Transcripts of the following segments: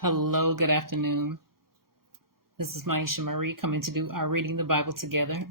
Hello, good afternoon. This is Myesha Marie coming to do our reading the Bible together.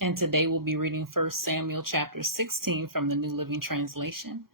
And today we'll be reading 1 Samuel chapter 16 from the New Living Translation.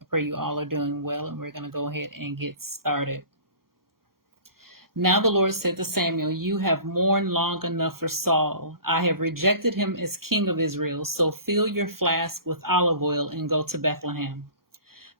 I pray you all are doing well, and we're going to go ahead and get started. Now the Lord said to Samuel, "You have mourned long enough for Saul. I have rejected him as king of Israel, so fill your flask with olive oil and go to Bethlehem.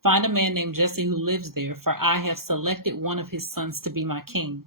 Find a man named Jesse who lives there, for I have selected one of his sons to be my king."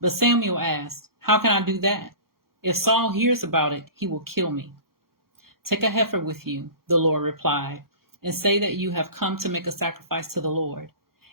But Samuel asked, "How can I do that? If Saul hears about it, he will kill me." "Take a heifer with you," the Lord replied, "and say that you have come to make a sacrifice to the Lord.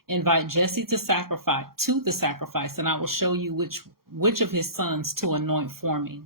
Invite Jesse to the sacrifice, and I will show you which of his sons to anoint for me."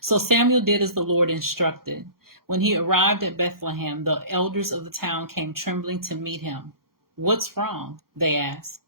So Samuel did as the Lord instructed. When he arrived at Bethlehem, the elders of the town came trembling to meet him. "What's wrong?" they asked.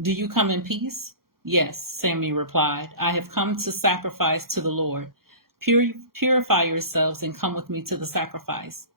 "Do you come in peace?" "Yes," Samuel replied. "I have come to sacrifice to the Lord. Purify yourselves and come with me to the sacrifice."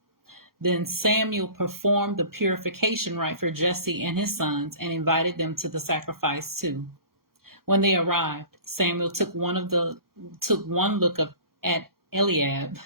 Then Samuel performed the purification rite for Jesse and his sons and invited them to the sacrifice too. When they arrived, Samuel took one look at Eliab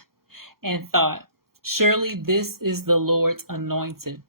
and thought, "Surely this is the Lord's anointed."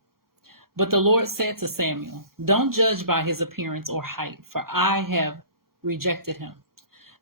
But the Lord said to Samuel, "Don't judge by his appearance or height, for I have rejected him."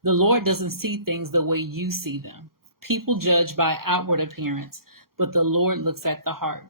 The Lord doesn't see things the way you see them. People judge by outward appearance, but the Lord looks at the heart.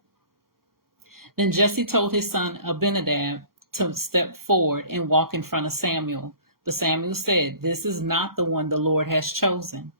Then Jesse told his son Abinadab to step forward and walk in front of Samuel. But Samuel said, "This is not the one the Lord has chosen."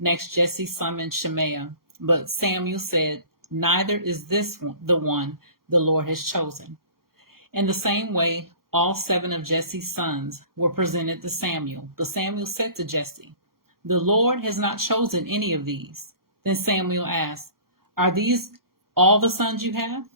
Next, Jesse summoned Shemaiah, but Samuel said, "Neither is this the one the Lord has chosen." In the same way, all 7 of Jesse's sons were presented to Samuel. But Samuel said to Jesse, "The Lord has not chosen any of these." Then Samuel asked, "Are these all the sons you have?"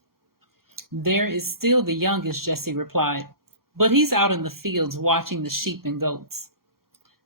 "There is still the youngest," Jesse replied, "but he's out in the fields watching the sheep and goats."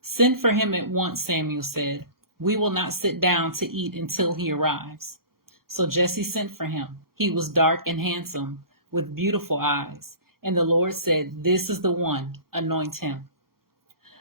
"Send for him at once," Samuel said. "We will not sit down to eat until he arrives." So Jesse sent for him. He was dark and handsome, with beautiful eyes. And the Lord said, "This is the one, anoint him."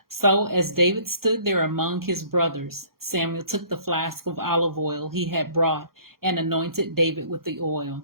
So as David stood there among his brothers, Samuel took the flask of olive oil he had brought and anointed David with the oil.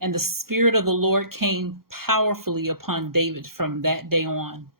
And the Spirit of the Lord came powerfully upon David from that day on.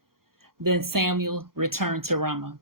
Then Samuel returned to Ramah.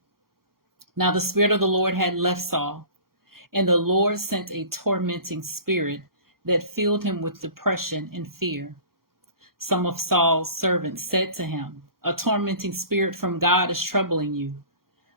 Now the Spirit of the Lord had left Saul, and the Lord sent a tormenting spirit that filled him with depression and fear. Some of Saul's servants said to him, "A tormenting spirit from God is troubling you.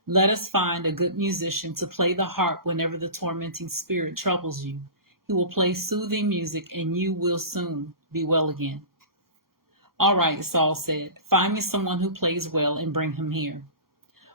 Let us find a good musician to play the harp whenever the tormenting spirit troubles you. He will play soothing music, and you will soon be well again." "All right," Saul said, "find me someone who plays well and bring him here."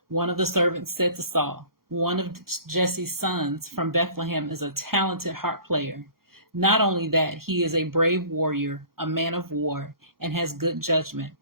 One of the servants said to Saul, "One of Jesse's sons from Bethlehem is a talented harp player. Not only that, he is a brave warrior, a man of war, and has good judgment.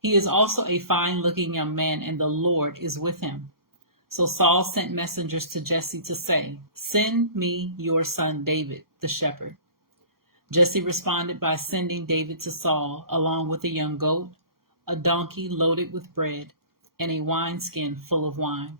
He is also a fine-looking young man, and the Lord is with him." So Saul sent messengers to Jesse to say, "Send me your son David, the shepherd." Jesse responded by sending David to Saul, along with a young goat, a donkey loaded with bread, and a wineskin full of wine.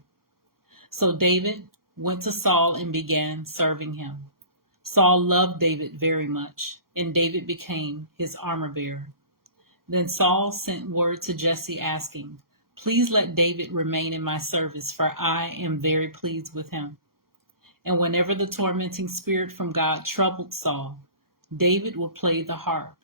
So David went to Saul and began serving him. Saul loved David very much, and David became his armor-bearer. Then Saul sent word to Jesse asking, "Please let David remain in my service, for I am very pleased with him." And whenever the tormenting spirit from God troubled Saul, David would play the harp.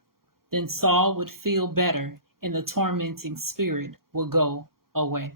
Then Saul would feel better, and the tormenting spirit would go away.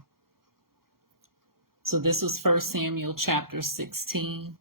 So this was 1 Samuel chapter 16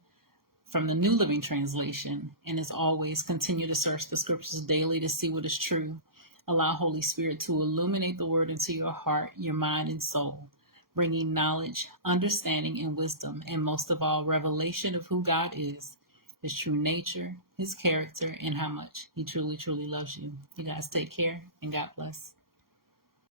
from the New Living Translation. And as always, continue to search the scriptures daily to see what is true. Allow Holy Spirit to illuminate the word into your heart, your mind, and soul, bringing knowledge, understanding, and wisdom, and most of all, revelation of who God is, his true nature, his character, and how much he truly, truly loves you. You guys take care, and God bless.